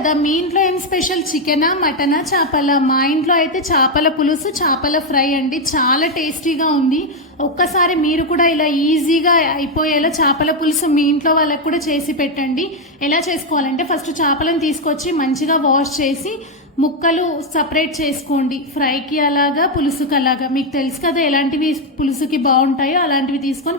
కదా, మీ ఇంట్లో ఏం స్పెషల్? చికెనా, మటనా, చేపల? మా ఇంట్లో అయితే చేపల పులుసు, చేపల ఫ్రై అండి. చాలా టేస్టీగా ఉంది. ఒక్కసారి మీరు కూడా ఇలా ఈజీగా అయిపోయేలా చేపల పులుసు మీ ఇంట్లో వాళ్ళకు కూడా చేసి పెట్టండి. ఎలా చేసుకోవాలంటే ఫస్ట్ చేపలను తీసుకొచ్చి మంచిగా వాష్ చేసి ముక్కలు సపరేట్ చేసుకోండి. ఫ్రైకి అలాగా, పులుసుకి అలాగా. మీకు తెలుసు కదా ఎలాంటివి పులుసుకి బాగుంటాయో అలాంటివి తీసుకొని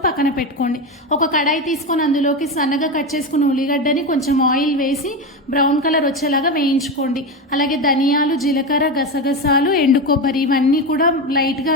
పక్కన పెట్టుకోండి. ఒక కడాయి తీసుకొని అందులోకి సన్నగా కట్ చేసుకున్న ఉల్లిగడ్డని కొంచెం ఆయిల్ వేసి బ్రౌన్ కలర్ వచ్చేలాగా వేయించుకోండి. అలాగే ధనియాలు, జీలకర్ర, గసగసాలు, ఎండు కొబ్బరి ఇవన్నీ కూడా లైట్గా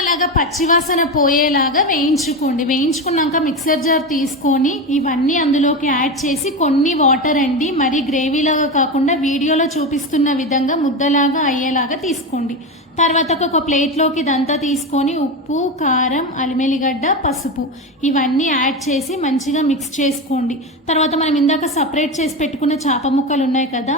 అలాగా పచ్చివాసన పోయేలాగా వేయించుకోండి. వేయించుకున్నాక మిక్సర్ జార్ తీసుకొని ఇవన్నీ అందులోకి యాడ్ చేసి కొన్ని వాటర్ అండి, మరి గ్రేవీలాగా కాకుండా వీడియోలో చూపిస్తున్న విధంగా ముద్దలాగా అయ్యేలాగా తీసుకోండి. తర్వాత ఒక ప్లేట్లోకి ఇదంతా తీసుకొని ఉప్పు, కారం, అల్లిమెల్లిగడ్డ, పసుపు ఇవన్నీ యాడ్ చేసి మంచిగా మిక్స్ చేసుకోండి. తర్వాత మనం ఇందాక సపరేట్ చేసి పెట్టుకున్న చేప ముక్కలు ఉన్నాయి కదా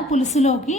పులుసులోకి,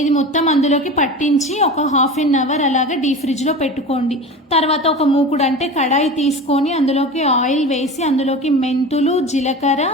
ఇది మొత్తం అందులోకి పట్టించి ఒక ½ అవర్ అలాగా డీప్ ఫ్రిడ్జ్లో పెట్టుకోండి. తర్వాత ఒక మూకుడు అంటే కడాయి తీసుకొని అందులోకి ఆయిల్ వేసి అందులోకి మెంతులు, జీలకర్ర,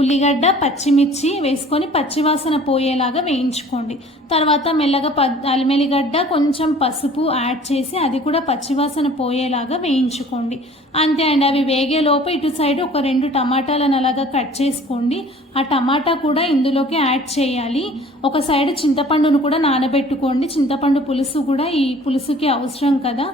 ఉల్లిగడ్డ, పచ్చిమిర్చి వేసుకొని పచ్చివాసన పోయేలాగా వేయించుకోండి. తర్వాత మెల్లగా అల్లిమెల్లిగడ్డ, కొంచెం పసుపు యాడ్ చేసి అది కూడా పచ్చివాసన పోయేలాగా వేయించుకోండి. అంతే అండి. అవి వేగేలోపు ఇటు సైడ్ ఒక 2 టమాటాలను అలాగా కట్ చేసుకోండి. ఆ టమాటా కూడా ఇందులోకి యాడ్ చేయాలి. ఒక సైడ్ చింతపండును కూడా నానబెట్టుకోండి. చింతపండు పులుసు కూడా ఈ పులుసుకి అవసరం కదా.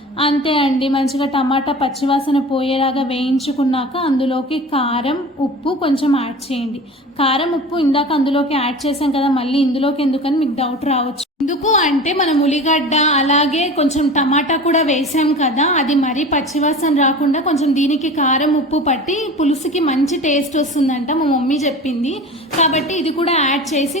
అంతే అండి. మంచిగా టమాటా పచ్చివాసన పోయేలాగా వేయించుకున్నాక అందులోకి కారం, ఉప్పు కొంచెం యాడ్ చేయండి. కారం, ఉప్పు ఇందాక అందులోకి యాడ్ చేసాం కదా, మళ్ళీ ఇందులోకి ఎందుకని మీకు డౌట్ రావచ్చు. ఎందుకు అంటే మనం ఉల్లిగడ్డ అలాగే కొంచెం టమాటా కూడా వేసాం కదా, అది మరీ పచ్చివాసన రాకుండా కొంచెం దీనికి కారం, ఉప్పు పట్టి పులుసుకి మంచి టేస్ట్ వస్తుందంట మా మమ్మీ చెప్పింది. కాబట్టి ఇది కూడా యాడ్ చేసి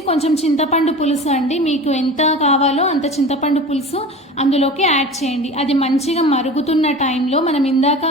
కొంచెం చింతపండు పులుసు అండి, మీకు ఎంత కావాలో అంత చింతపండు పులుసు అందులోకి యాడ్ చేయండి. అది మంచిగా మరుగుతున్న టైంలో మనం ఇందాక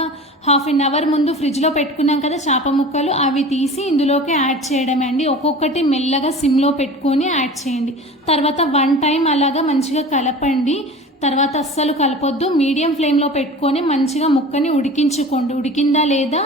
½ అవర్ ముందు ఫ్రిడ్జ్లో పెట్టుకున్నాం కదా చేప ముక్కలు, అవి తీసి ఇందులోకి యాడ్ చేయడమే అండి. ఒక్కొక్కటి మెల్లగా సిమ్లో పెట్టుకొని యాడ్ చేయండి. తర్వాత 1 టైం అలాగా మంచిగా కలపండి. తర్వాత అస్సలు కలపొద్దు, మీడియం ఫ్లేమ్లో పెట్టుకొని మంచిగా ముక్కని ఉడికించుకోండి. ఉడికిందా లేదా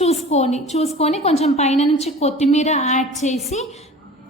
చూసుకొని కొంచెం పైన నుంచి కొత్తిమీర యాడ్ చేసి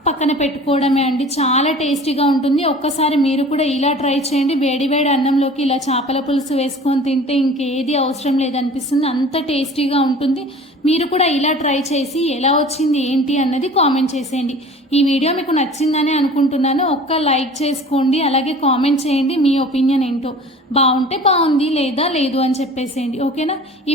పక్కన పెట్టుకోవడమే అండి. చాలా టేస్టీగా ఉంటుంది. ఒక్కసారి మీరు కూడా ఇలా ట్రై చేయండి. వేడివేడి అన్నంలోకి ఇలా చేపల పులుసు వేసుకొని తింటే ఇంకేది అవసరం లేదనిపిస్తుంది, అంత టేస్టీగా ఉంటుంది. మీరు కూడా ఇలా ట్రై చేసి ఎలా వచ్చింది ఏంటి అన్నది కామెంట్ చేసేయండి. ఈ వీడియో మీకు నచ్చిందని అనుకుంటున్నాను. ఒక్క లైక్ చేసుకోండి, అలాగే కామెంట్ చేయండి మీ ఒపీనియన్ ఏంటో. బాగుంటే బాగుంది, లేదా లేదు అని చెప్పేసేయండి. ఓకేనా? ఈ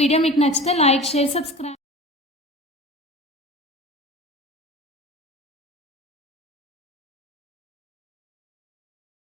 వీడియో మీకు నచ్చితే లైక్, షేర్, సబ్స్క్రైబ్.